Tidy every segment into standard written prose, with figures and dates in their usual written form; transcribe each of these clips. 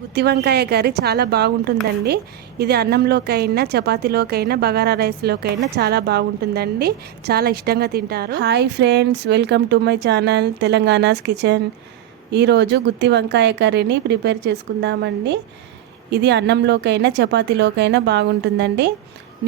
గుత్తి వంకాయ కర్రీ చాలా బాగుంటుందండి. ఇది అన్నంలోకైనా, చపాతీలోకైనా, బగారా రైస్లోకైనా చాలా బాగుంటుందండి. చాలా ఇష్టంగా తింటారు. Hi friends, welcome to my channel Telangana's kitchen. ఈరోజు గుత్తి వంకాయ కర్రీని ప్రిపేర్ చేసుకుందామండి. ఇది అన్నంలోకైనా, చపాతీలోకైనా బాగుంటుందండి.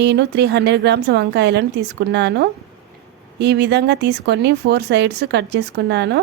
నేను 300 గ్రామ్స్ వంకాయలను తీసుకున్నాను. ఈ విధంగా తీసుకొని 4 సైడ్స్ కట్ చేసుకున్నాను.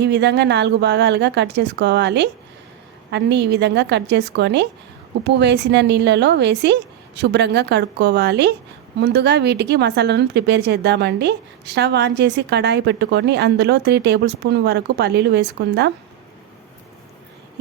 ఈ విధంగా 4 భాగాలుగా కట్ చేసుకోవాలి. అన్నీ ఈ విధంగా కట్ చేసుకొని ఉప్పు వేసిన నీళ్ళలో వేసి శుభ్రంగా కడుక్కోవాలి. ముందుగా వీటికి మసాలాను ప్రిపేర్ చేద్దామండి. స్టవ్ ఆన్ చేసి కడాయి పెట్టుకొని అందులో 3 టేబుల్ స్పూన్ వరకు పల్లీలు వేసుకుందాం.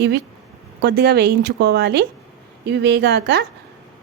ఇవి కొద్దిగా వేయించుకోవాలి. ఇవి వేగాక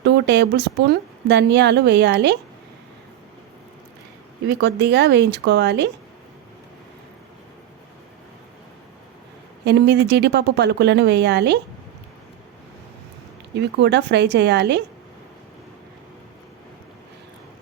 2 టేబుల్ స్పూన్ ధనియాలు వేయాలి. ఇవి కొద్దిగా వేయించుకోవాలి. 8 జీడిపప్పు పలుకులను వేయాలి. ఇవి కూడా ఫ్రై చేయాలి.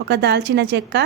ఒక దాల్చిన చెక్క,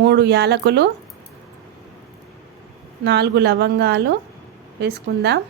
3 యాలకులు, 4 లవంగాలు వేసుకుందాం.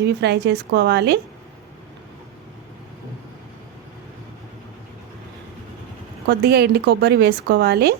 ఇవి ఫ్రై చేసుకోవాలి. కొద్దిగా ఎండు కొబ్బరి వేసుకోవాలి.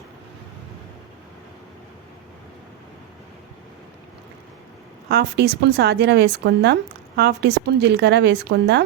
హాఫ్ టీ స్పూన్ సాజీర వేసుకుందాం. హాఫ్ టీ స్పూన్ జీలకర్ర వేసుకుందాం.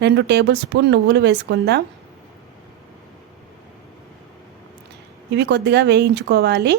2 టేబుల్ స్పూన్ నువ్వులు వేసుకుందాం. ఇవి కొద్దిగా వేయించుకోవాలి.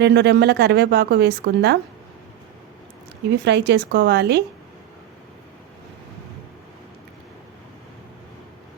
2 రెమ్మల కరివేపాకు వేసుకుందాం. ఇవి ఫ్రై చేసుకోవాలి.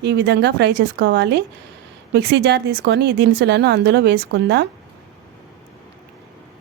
ఈ విధంగా ఫ్రై చేసుకోవాలి. మిక్సీ జార్ తీసుకొని ఈ దినుసులను అందులో వేసుకుందాం.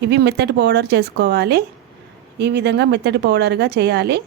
ఇవి మెత్తటి పౌడర్ చేసుకోవాలి. ఈ విధంగా మెత్తటి పౌడర్గా చేయాలి.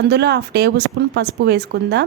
అందులో హాఫ్ టేబుల్ స్పూన్ పసుపు వేసుకుందాం.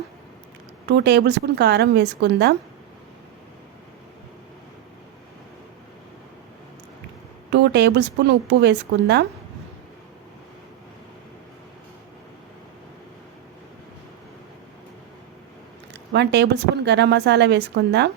2 టేబుల్ స్పూన్ కారం వేసుకుందాం. 2 టేబుల్ స్పూన్ ఉప్పు వేసుకుందాం. 1 టేబుల్ స్పూన్ గరం మసాలా వేసుకుందాం.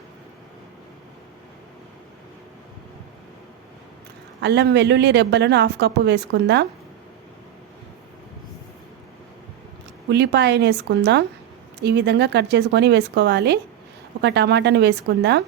అల్లం వెల్లుల్లి రెబ్బలను హాఫ్ కప్పు వేసుకుందాం. ఉల్లిపాయను వేసుకుందాం. ఈ విధంగా కట్ చేసుకొని వేసుకోవాలి. ఒక టమాటాను వేసుకుందాం.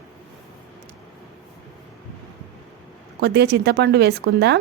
కొద్దిగా చింతపండు వేసుకుందాం.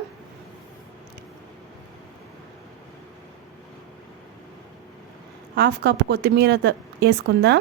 హాఫ్ కప్పు కొత్తిమీర వేసుకుందాం.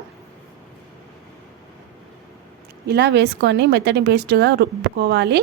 ఇలా వేసుకొని మెత్తటి పేస్ట్గా రుబ్బుకోవాలి.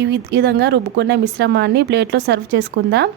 ఈ విధంగా రుబ్బుకున్న మిశ్రమాన్ని ప్లేట్లో సర్వ్ చేసుకుందాం.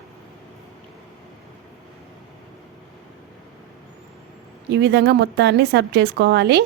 ఈ విధంగా మొత్తాన్ని సర్వ్ చేసుకోవాలి.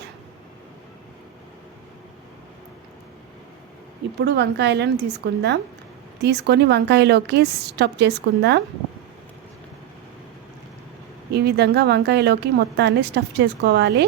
ఇప్పుడు వంకాయలను తీసుకొని వంకాయలోకి స్టఫ్ చేసుకుందాం. ఈ విధంగా వంకాయలోకి మొత్తాన్ని స్టఫ్ చేసుకోవాలి.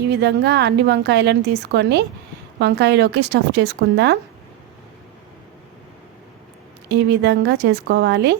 ఈ విధంగా అన్ని వంకాయలను తీసుకొని వంకాయలోకి స్టఫ్ చేసుకుందాం. ఈ విధంగా చేసుకోవాలి.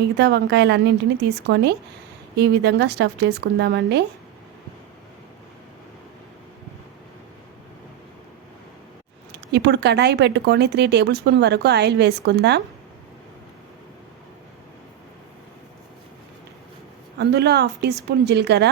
మిగతా వంకాయలన్నింటినీ తీసుకొని ఈ విధంగా స్టఫ్ చేసుకుందామండి. ఇప్పుడు కడాయి పెట్టుకొని 3 టేబుల్ స్పూన్ వరకు ఆయిల్ వేసుకుందాం. అందులో హాఫ్ టీ స్పూన్ జీలకర్ర,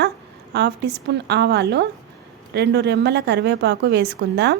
హాఫ్ టీ స్పూన్ ఆవాలు, 2 రెమ్మల కరివేపాకు వేసుకుందాం.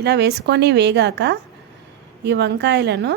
ఇలా వేసుకొని వేగాక ఈ వంకాయలను,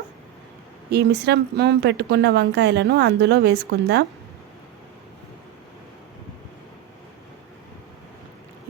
ఈ మిశ్రమం పెట్టుకున్న వంకాయలను అందులో వేసుకుందాం.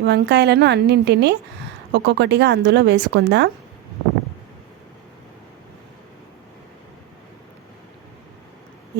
ఈ వంకాయలను అన్నింటినీ ఒక్కొక్కటిగా అందులో వేసుకుందాం.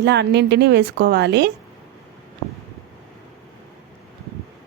ఇలా అన్నింటినీ వేసుకోవాలి.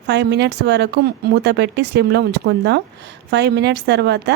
5 మినిట్స్ వరకు మూత పెట్టి స్లిమ్లో ఉంచుకుందాం. 5 మినిట్స్ తర్వాత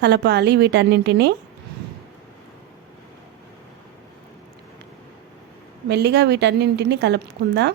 కలపాలి వీటన్నింటినీ. మెల్లిగా వీటన్నింటినీ కలుపుకుందాం.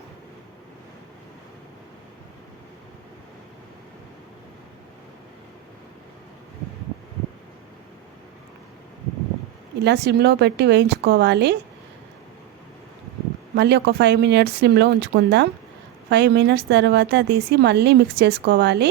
ఇలా సిమ్లో పెట్టి వేయించుకోవాలి. మళ్ళీ ఒక 5 మినిట్స్ స్లిమ్లో ఉంచుకుందాం. 5 మినిట్స్ తర్వాత తీసి మళ్ళీ మిక్స్ చేసుకోవాలి.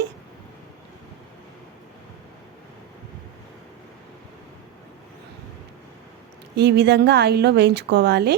ఈ విధంగా ఆయిల్లో వేయించుకోవాలి.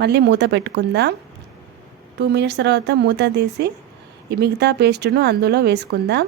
మళ్ళీ మూత పెట్టుకుందాం. 2 మినిట్స్ తర్వాత మూత తీసి ఈ మిగతా పేస్టును అందులో వేసుకుందాం.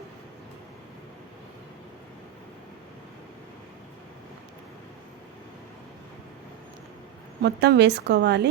మొత్తం వేసుకోవాలి.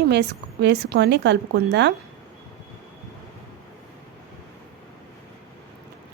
వేసుకొని కలుపుకుందాం.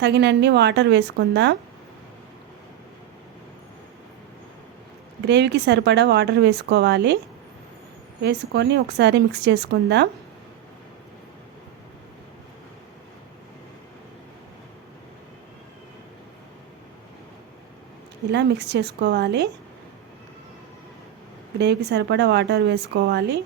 తగినన్ని వాటర్ వేసుకుందాం. గ్రేవీకి సరిపడా వాటర్ వేసుకోవాలి. వేసుకొని ఒకసారి మిక్స్ చేసుకుందాం. ఇలా మిక్స్ చేసుకోవాలి. గ్రేవీకి సరిపడా వాటర్ వేసుకోవాలి.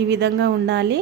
ఈ విధంగా ఉండాలి.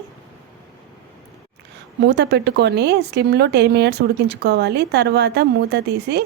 మూత పెట్టుకొని స్లిమ్లో 10 మినిట్స్ ఉడికించుకోవాలి. తర్వాత మూత తీసి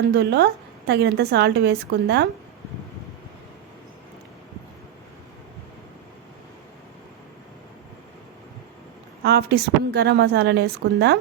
అందులో తగినంత సాల్ట్ వేసుకుందాం. హాఫ్ టీ స్పూన్ గరం మసాలాను వేసుకుందాం.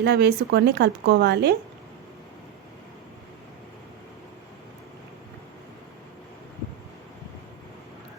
ఇలా వేసుకొని కలుపుకోవాలి.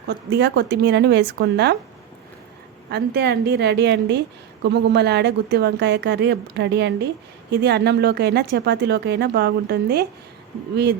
కొద్దిగా కొత్తిమీరని వేసుకుందాం. అంతే అండి, రెడీ అండి. గుమ్మగుమ్మలాడే గుత్తి వంకాయ కర్రీ రెడీ అండి. ఇది అన్నంలోకైనా చపాతీలోకైనా బాగుంటుంది.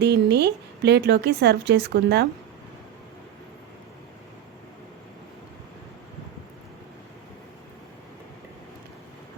దీన్ని ప్లేట్లోకి సర్వ్ చేసుకుందాం.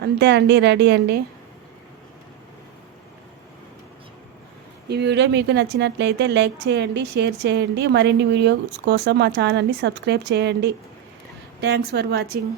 అంతే అండి, రెడీ అండి. ఈ వీడియో మీకు నచ్చినట్లయితే లైక్ చేయండి, షేర్ చేయండి. మరిన్ని వీడియోస్ కోసం మా ఛానల్ని సబ్స్క్రైబ్ చేయండి. Thanks for watching.